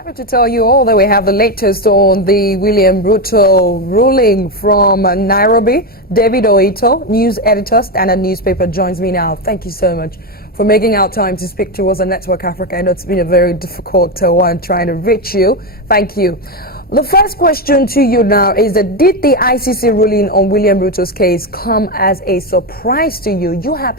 Happy to tell you all that we have the latest on the William Ruto ruling from Nairobi. David Oito, news editor, Standard Newspaper, joins me now. Thank you so much for making out time to speak to us on Network Africa. I know it's been a very difficult one trying to reach you. Thank you. The first question to you now is that did the ICC ruling on William Ruto's case come as a surprise to you? You have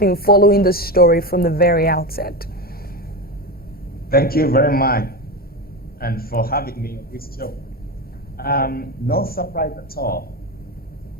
been following the story from the very outset. Thank you very much, and for having me on this show. No surprise at all.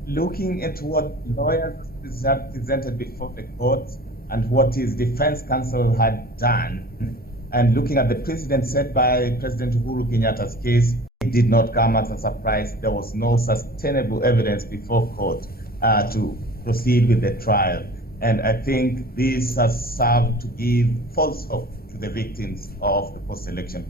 Looking at what lawyers have presented before the court and what his defense counsel had done, and looking at the precedent set by President Uhuru Kenyatta's case, it did not come as a surprise. There was no sustainable evidence before court to proceed with the trial. And I think this has served to give false hope to the victims of the post-election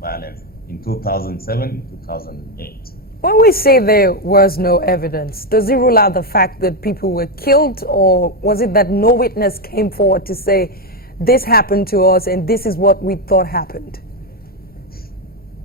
violence in 2007, 2008. When we say there was no evidence, does it rule out the fact that people were killed, or was it that no witness came forward to say this happened to us and this is what we thought happened?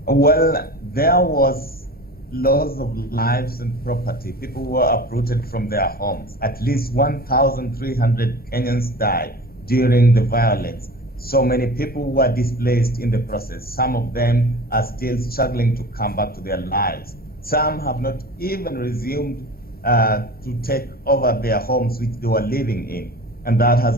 Well, there was loss of lives and property. People were uprooted from their homes. At least 1,300 Kenyans died during the violence. So many people were displaced in the process. Some of them are still struggling to come back to their lives. Some have not even resumed to take over their homes which they were living in. And that has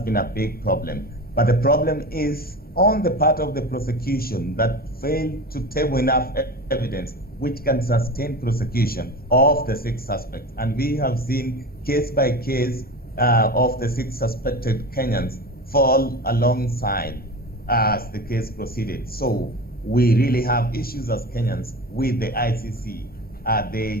been a big problem. But the problem is on the part of the prosecution that failed to table enough evidence which can sustain prosecution of the 6 suspects. And we have seen case by case of the 6 suspected Kenyans fall alongside as the case proceeded. So we really have issues as Kenyans with the ICC. Are they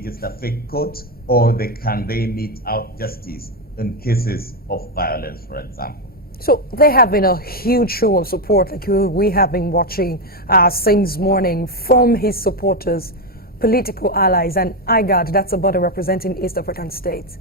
just a fake court, or can they mete out justice in cases of violence, for example? So there have been a huge show of support, like we have been watching since morning, from his supporters, political allies, and IGAD, that's a body representing East African states.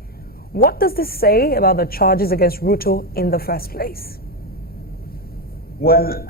What does this say about the charges against Ruto in the first place? Well,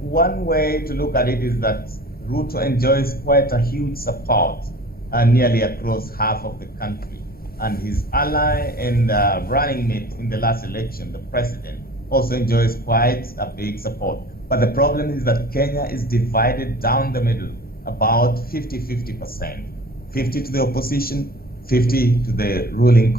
one way to look at it is that Ruto enjoys quite a huge support nearly across half of the country. And his ally and running mate in the last election, the president, also enjoys quite a big support. But the problem is that Kenya is divided down the middle, about 50-50%. 50 to the opposition, 50 to the ruling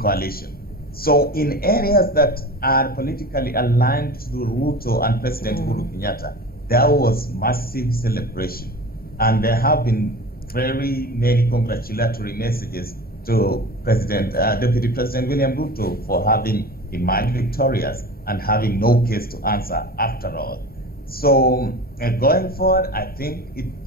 coalition. So in areas that are politically aligned to Ruto and President Uhuru Kenyatta, there was massive celebration. And there have been very many congratulatory messages to Deputy President William Ruto for having emerged victorious and having no case to answer after all. So going forward, I think it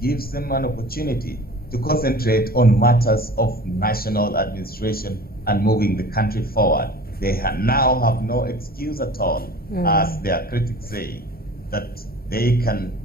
gives them an opportunity to concentrate on matters of national administration and moving the country forward. They now have no excuse at all, as their critics say, that they can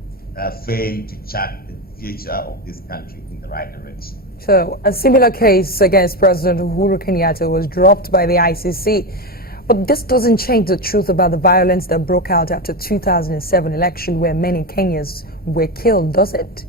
fail to chart the future of this country in the right direction. So a similar case against President Uhuru Kenyatta was dropped by the ICC. But this doesn't change the truth about the violence that broke out after 2007 election, where many Kenyans were killed, does it?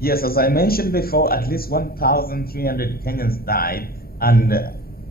Yes, as I mentioned before, at least 1,300 Kenyans died, and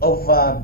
over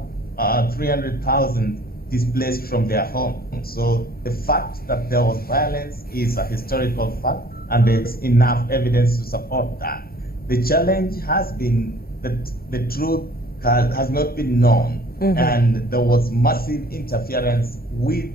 300,000 displaced from their homes. So the fact that there was violence is a historical fact, and there's enough evidence to support that. The challenge has been that the truth has not been known, and there was massive interference with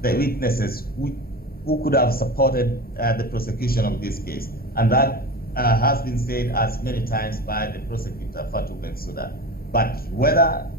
the witnesses who could have supported the prosecution of this case. And that has been said as many times by the prosecutor, Fatou Bensouda. But whether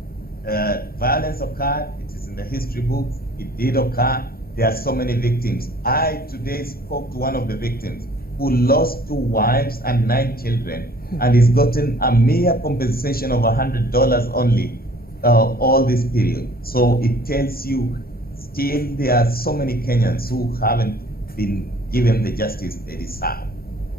violence occurred, it is in the history books, it did occur. There are so many victims. I today spoke to one of the victims who lost 2 wives and 9 children, and he's gotten a mere compensation of $100 only all this period. So it tells you still there are so many Kenyans who haven't been given the justice they deserve.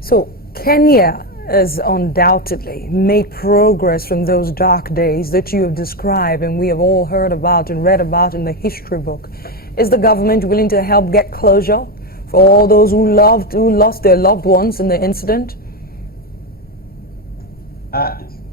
So Kenya has undoubtedly made progress from those dark days that you have described and we have all heard about and read about in the history book. Is the government willing to help get closure for all those who lost their loved ones in the incident?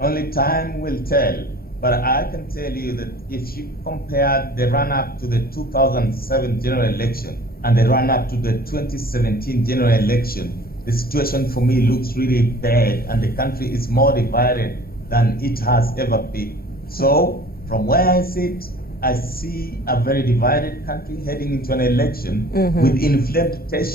Only time will tell. But I can tell you that if you compare the run-up to the 2007 general election and the run-up to the 2017 general election, the situation for me looks really bad, and the country is more divided than it has ever been. So, from where I sit, I see a very divided country heading into an election with inflamed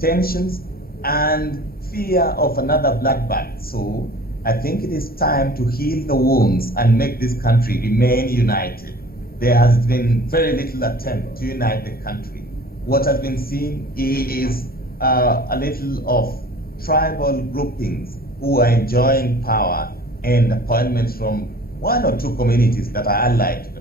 tensions and fear of another bloodbath. So, I think it is time to heal the wounds and make this country remain united. There has been very little attempt to unite the country. What has been seen is a little of tribal groupings who are enjoying power and appointments from one or two communities that are allied to the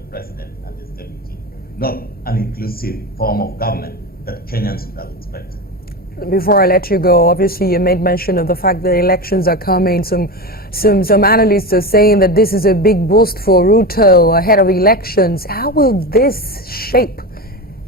president and his deputy, not an inclusive form of government that Kenyans would have expected. Before I let you go, obviously you made mention of the fact that elections are coming. Some analysts are saying that this is a big boost for Ruto ahead of elections. How will this shape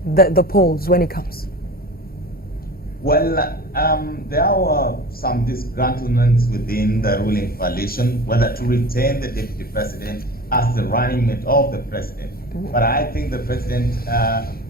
the polls when it comes? Well, there are some disgruntlements within the ruling coalition, whether to retain the deputy president as the running mate of the president. But I think the president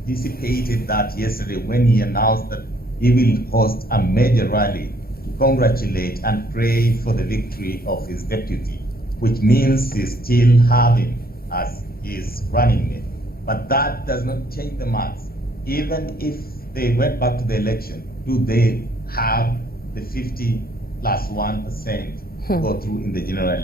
dissipated that yesterday when he announced that he will host a major rally to congratulate and pray for the victory of his deputy, which means he still have him as his running mate. But that does not change the maths. Even if they went back to the election, do they have the 50 plus 1% to go through in the general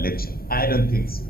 election? I don't think so.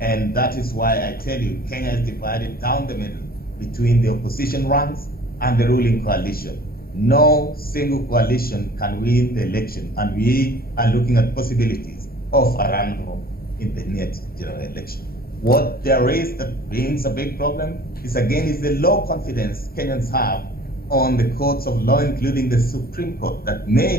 And that is why I tell you, Kenya is divided down the middle between the opposition ranks and the ruling coalition. No single coalition can win the election, and we are looking at possibilities of a run in the next general election. What there is that brings a big problem is the low confidence Kenyans have on the courts of law, including the Supreme Court, that may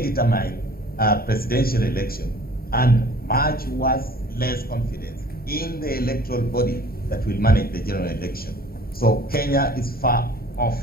determine a presidential election, and much less confidence in the electoral body that will manage the general election. So Kenya is far off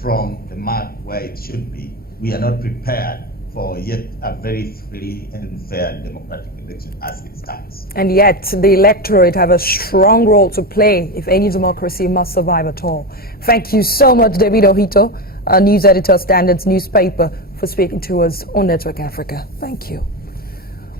from the mark where it should be. We are not prepared for yet a very free and fair and democratic election as it stands. And yet, the electorate have a strong role to play if any democracy must survive at all. Thank you so much, David Ohito, our news editor, Standards newspaper, for speaking to us on Network Africa. Thank you.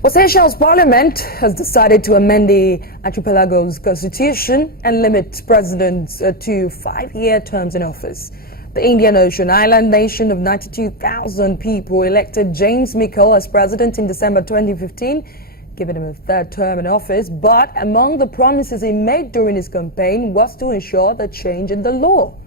Well, Seychelles Parliament has decided to amend the archipelago's constitution and limit presidents to 5-year terms in office. The Indian Ocean island nation of 92,000 people elected James Michael as president in December 2015, giving him a third term in office. But among the promises he made during his campaign was to ensure the change in the law.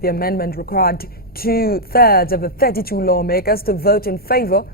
The amendment required 2/3 of the 32 lawmakers to vote in favor,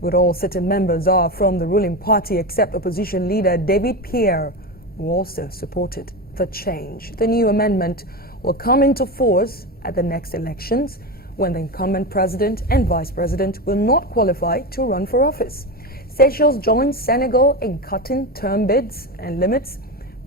but all sitting members are from the ruling party except opposition leader David Pierre, who also supported the change. The new amendment will come into force at the next elections when the incumbent president and vice president will not qualify to run for office. Seychelles joins Senegal in cutting term bids and limits,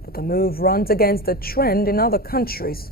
but the move runs against the trend in other countries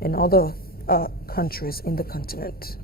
in the continent.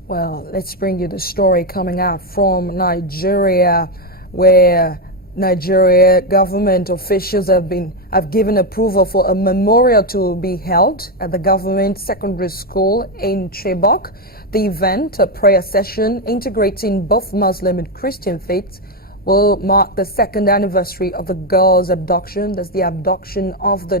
Well, let's bring you the story coming out from Nigeria, where Nigeria government officials have given approval for a memorial to be held at the government secondary school in Chibok. The event, a prayer session integrating both Muslim and Christian faiths, will mark the second anniversary of the girls' abduction. That's the abduction of the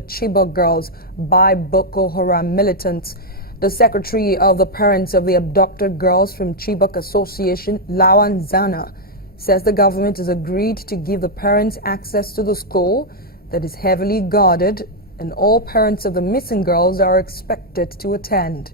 Chibok girls by Boko Haram militants. The secretary of the parents of the abducted girls from Chibok Association, Lawan Zana, says the government has agreed to give the parents access to the school that is heavily guarded, and all parents of the missing girls are expected to attend.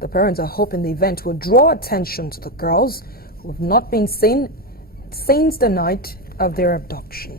The parents are hoping the event will draw attention to the girls who have not been seen since the night of their abduction.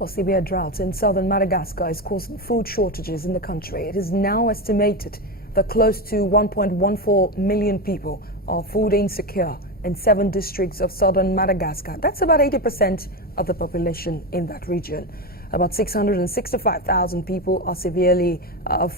Well, severe droughts in southern Madagascar is causing food shortages in the country. It is now estimated that close to 1.14 million people are food insecure in 7 districts of southern Madagascar. That's about 80% of the population in that region. About 665,000 people are severely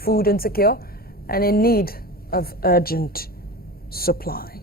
food insecure and in need of urgent supply.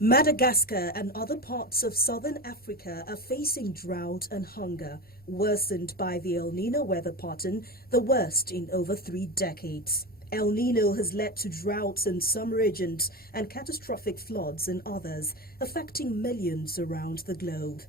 Madagascar and other parts of southern Africa are facing drought and hunger, worsened by the El Nino weather pattern, the worst in over 3 decades. El Nino has led to droughts in some regions and catastrophic floods in others, affecting millions around the globe.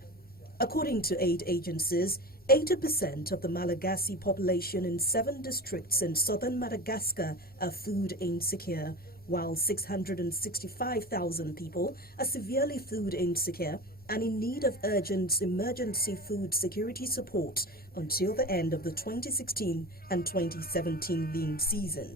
According to aid agencies, 80% of the Malagasy population in 7 districts in southern Madagascar are food insecure, while 665,000 people are severely food insecure and in need of urgent emergency food security support until the end of the 2016 and 2017 lean season.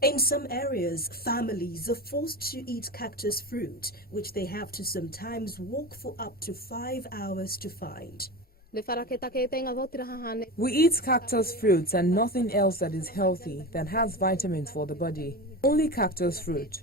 In some areas, families are forced to eat cactus fruit, which they have to sometimes walk for up to 5 hours to find. We eat cactus fruits and nothing else that is healthy, that has vitamins for the body. Only cactus fruit.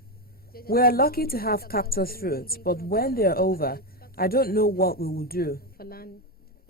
We are lucky to have cactus fruits, but when they are over, I don't know what we will do.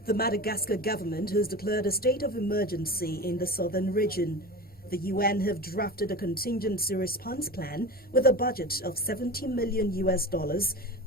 The Madagascar government has declared a state of emergency in the southern region. The UN have drafted a contingency response plan with a budget of $70 million,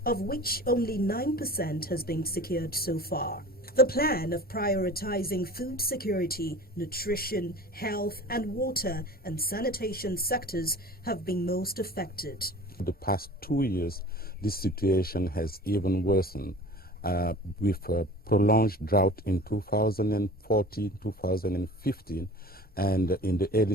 of which only 9% has been secured so far. The plan of prioritizing food security, nutrition, health and water and sanitation sectors have been most affected. The past 2 years, this situation has even worsened. With a prolonged drought in 2014, 2015, and in the early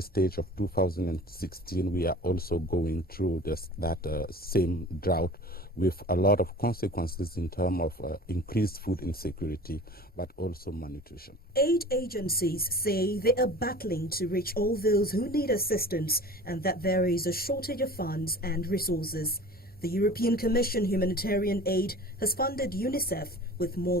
stage of 2016, we are also going through that same drought with a lot of consequences in terms of increased food insecurity, but also malnutrition. Aid agencies say they are battling to reach all those who need assistance and that there is a shortage of funds and resources. The European Commission Humanitarian Aid has funded UNICEF with more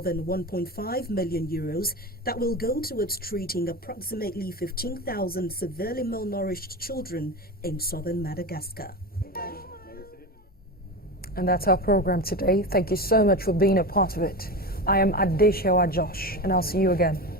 than 1.5 million euros that will go towards treating approximately 15,000 severely malnourished children in southern Madagascar. And that's our program today. Thank you so much for being a part of it. I am Adeshewa Josh, and I'll see you again.